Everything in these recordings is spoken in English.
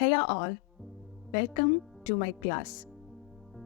Hello all, welcome to my class.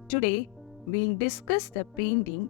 Today we'll discuss the painting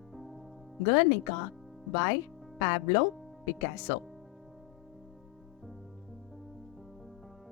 Guernica by Pablo Picasso.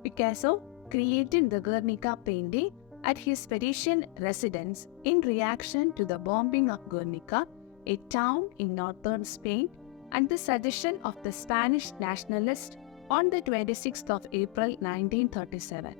Picasso created the Guernica painting at his Parisian residence in reaction to the bombing of Guernica, a town in northern Spain, and the sedition of the Spanish nationalists on the 26th of April 1937.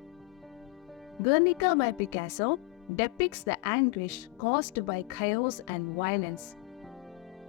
Guernica by Picasso depicts the anguish caused by chaos and violence.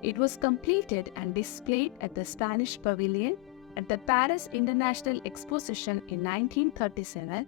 It was completed and displayed at the Spanish Pavilion at the Paris International Exposition in 1937,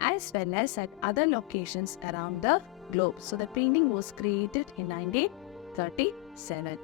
as well as at other locations around the globe. So the painting was created in 1937.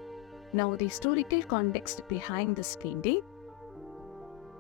Now the historical context behind this painting.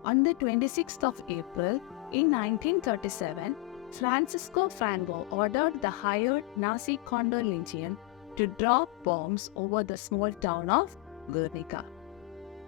On the 26th of April in 1937, Francisco Franco ordered the hired Nazi Condor Legion to drop bombs over the small town of Guernica.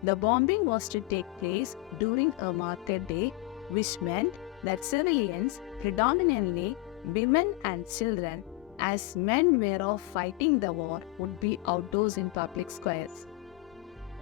The bombing was to take place during a market day, which meant that civilians, predominantly women and children, as men were off fighting the war, would be outdoors in public squares.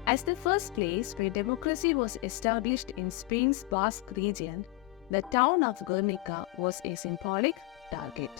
As the first place where democracy was established in Spain's Basque region, the town of Guernica was a symbolic target.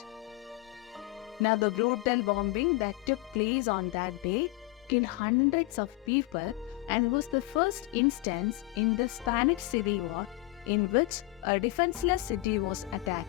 Now, the brutal bombing that took place on that day killed hundreds of people and was the first instance in the Spanish Civil War in which a defenseless city was attacked.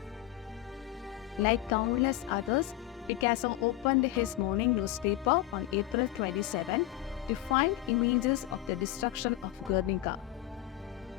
Like countless others, Picasso opened his morning newspaper on April 27 to find images of the destruction of Guernica.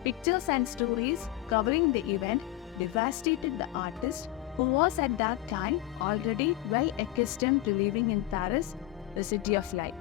Pictures and stories covering the event devastated the artist, who was at that time already well accustomed to living in Paris, the city of light.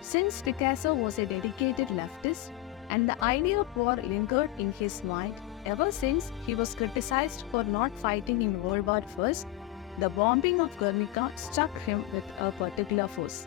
Since Picasso was a dedicated leftist and the idea of war lingered in his mind ever since he was criticized for not fighting in World War I, the bombing of Guernica struck him with a particular force.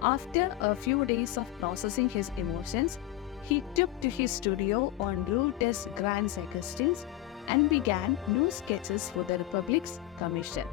After a few days of processing his emotions, he took to his studio on Rue des Grands Augustins and began new sketches for the Republic's commission.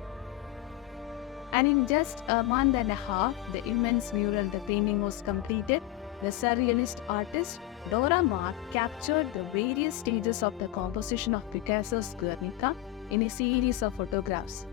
And in just a month and a half, the immense mural the painting was completed. The surrealist artist Dora Maar captured the various stages of the composition of Picasso's Guernica in a series of photographs.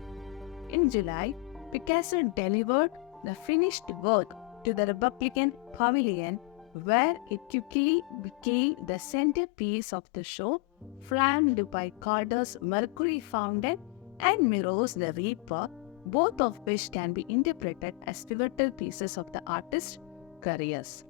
In July, Picasso delivered the finished work to the Republican Pavilion, where it quickly became the centerpiece of the show, framed by Calder's Mercury Fountain and Miro's The Reaper, both of which can be interpreted as pivotal pieces of the artist's careers.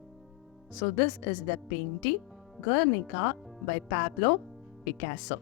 So this is the painting Guernica by Pablo Picasso.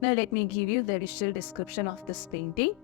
Now let me give you the visual description of this painting.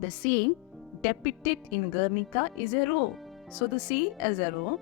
The scene depicted in Guernica is a row. So the scene is a row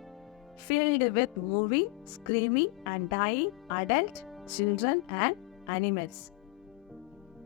filled with moving, screaming and dying adult, children and animals.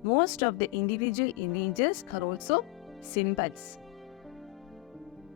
Most of the individual images are also symbols.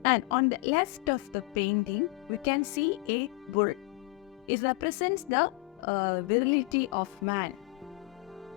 And on the left of the painting, we can see a bull. It represents the virility of man,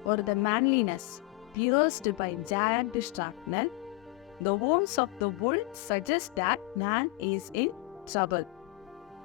or the manliness pierced by giant shrapnel. The wounds of the bull suggest that man is in trouble.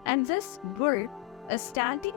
And this bull is standing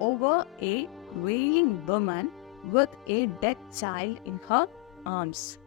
over a wailing woman with a dead child in her arms.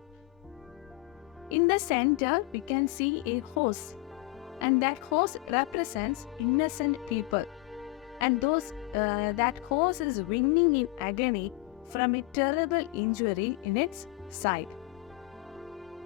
In the center, we can see a horse, and that horse represents innocent people. And that horse is whinnying in agony from a terrible injury in its side.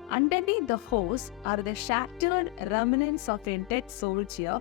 Underneath the horse are the shattered remnants of a dead soldier,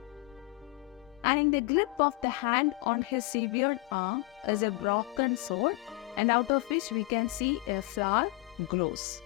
and in the grip of the hand on his severed arm is a broken sword, and out of which we can see a flower glows.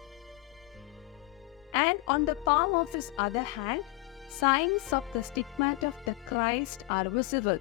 And on the palm of his other hand, signs of the stigmata of the Christ are visible,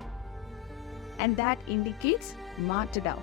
and that indicates martyrdom.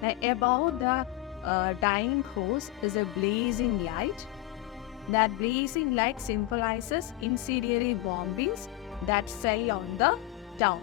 Now, above the dying horse is a blazing light. That blazing light symbolizes incendiary bombings that fell on the town.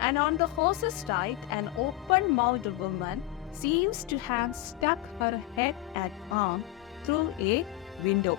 And on the horse's right, an open-mouthed woman seems to have stuck her head and arm through a window.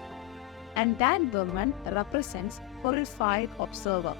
And that woman represents horrified observer.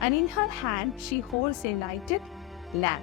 And in her hand, she holds a lighted lamp.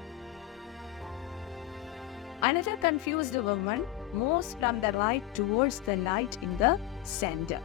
Another confused woman moves from the right towards the light in the center.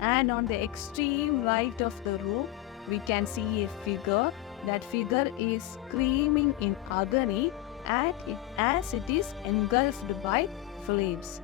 And on the extreme right of the room, we can see a figure. That figure is screaming in agony as it is engulfed by flames.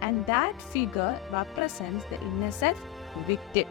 And that figure represents the innocent victim.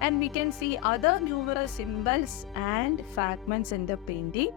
And we can see other numerous symbols and fragments in the painting.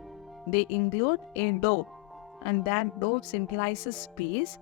They include a door, and that door symbolizes peace.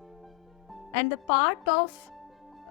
And the part of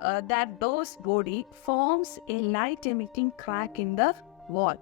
that door's body forms a light-emitting crack in the wall,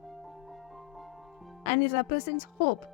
and it represents hope.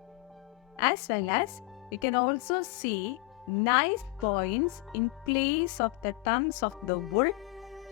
As well as we can also see knife points in place of the tongues of the bull,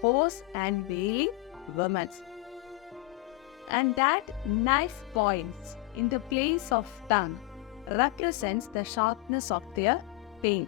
horse, and wailing women. And that knife points in the place of tongue represents the sharpness of their pain.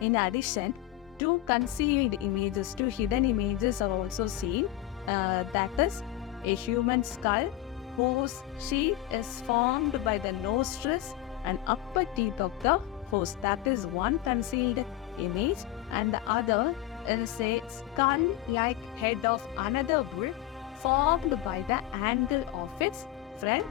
In addition, two concealed images, two hidden images are also seen. That is a human skull whose shape is formed by the nostrils and upper teeth of the horse. That is one concealed image, and the other is a skull-like head of another bull formed by the angle of its front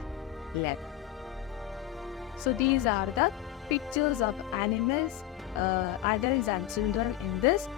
leg. So these are the pictures of animals, adults and children in this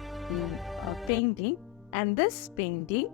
painting, and this painting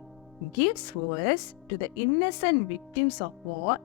gives voice to the innocent victims of war,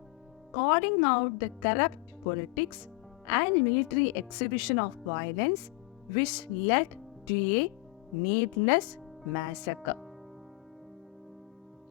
calling out the corrupt politics and military exhibition of violence which led to a needless massacre.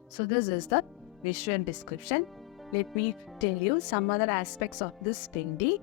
So this is the visual description. Let me tell you some other aspects of this painting.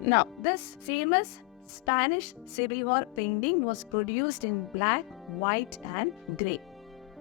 Now, this famous Spanish Civil War painting was produced in black, white and grey.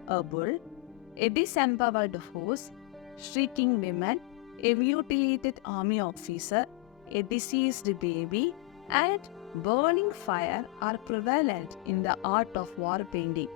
A bull, a disempowered horse, shrieking women, a mutilated army officer, a deceased baby, and burning fire are prevalent in the art of war painting.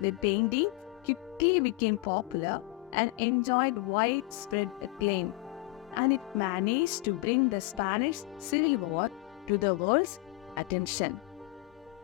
The painting quickly became popular and enjoyed widespread acclaim, and it managed to bring the Spanish Civil War to the world's attention.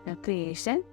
The creation,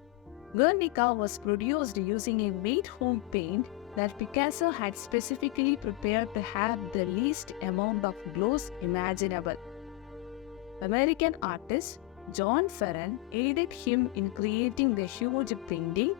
Guernica was produced using a made-home paint that Picasso had specifically prepared to have the least amount of gloss imaginable. American artist John Ferren aided him in creating the huge painting,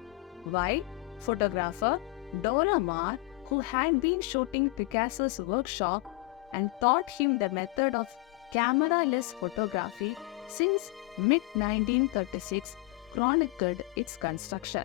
while photographer Dora Maar, who had been shooting Picasso's workshop and taught him the method of camera-less photography since mid-1936, chronicled its construction.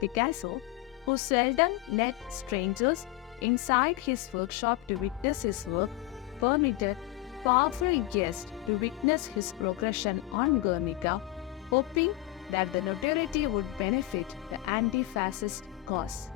Picasso, who seldom let strangers inside his workshop to witness his work, permitted powerful guests to witness his progression on Guernica, hoping that the notoriety would benefit the anti-fascist cause.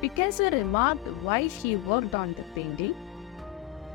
Picasso remarked while he worked on the painting,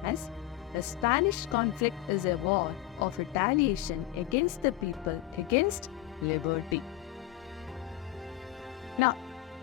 as the Spanish conflict is a war of retaliation against the people, against liberty. Now,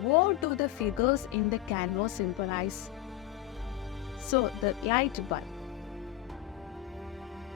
what do the figures in the canvas symbolize? So, the light bulb.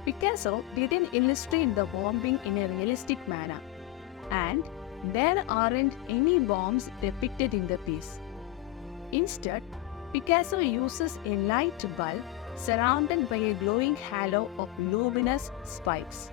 Picasso didn't illustrate the bombing in a realistic manner, and there aren't any bombs depicted in the piece. Instead, Picasso uses a light bulb surrounded by a glowing halo of luminous spikes.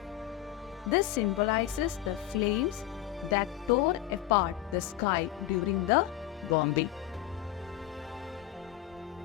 This symbolizes the flames that tore apart the sky during the bombing.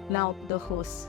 Now the horse.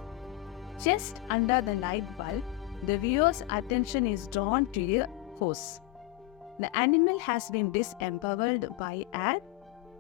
Just under the light bulb, the viewer's attention is drawn to a horse. The animal has been disempowered by an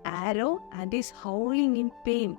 arrow and is howling in pain.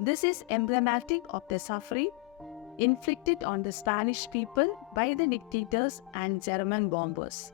This is emblematic of the suffering inflicted on the Spanish people by the dictators and German bombers.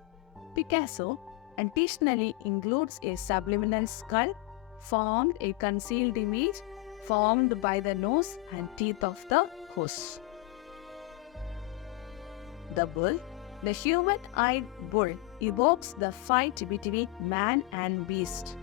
Picasso, additionally includes a subliminal skull, formed a concealed image formed by the nose and teeth of the horse. The bull, the human-eyed bull, evokes the fight between man and beast.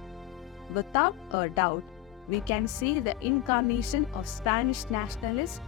Without a doubt, we can see the incarnation of Spanish nationalists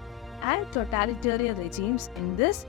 and totalitarian regimes in this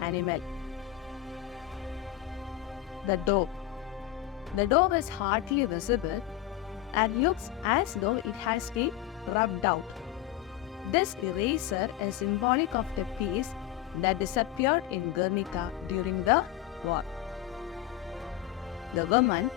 animal. The dove. The dove is hardly visible and looks as though it has been rubbed out. This eraser is symbolic of the piece that disappeared in Guernica during the war. The woman,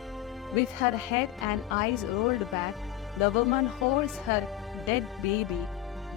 with her head and eyes rolled back, the woman holds her dead baby,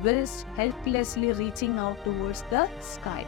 whilst helplessly reaching out towards the sky.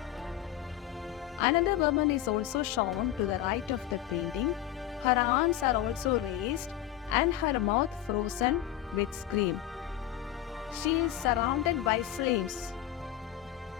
Another woman is also shown to the right of the painting. Her arms are also raised and her mouth frozen with scream. She is surrounded by flames,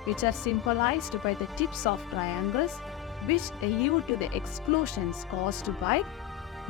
which are symbolized by the tips of triangles, which allude to the explosions caused by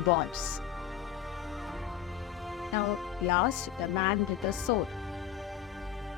bombs. Now, last, the man with the sword.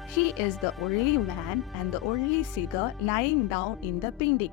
He is the only man and the only figure lying down in the painting.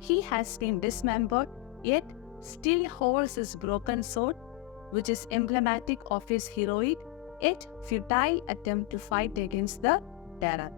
He has been dismembered, yet still holds his broken sword, which is emblematic of his heroic yet futile attempt to fight against the terror.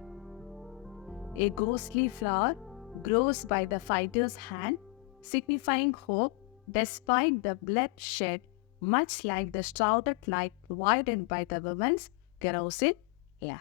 A ghostly flower grows by the fighter's hand, signifying hope despite the bloodshed, much like the shrouded light provided by the woman's kerosene lamp.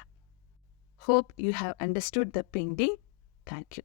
Hope you have understood the painting. Thank you.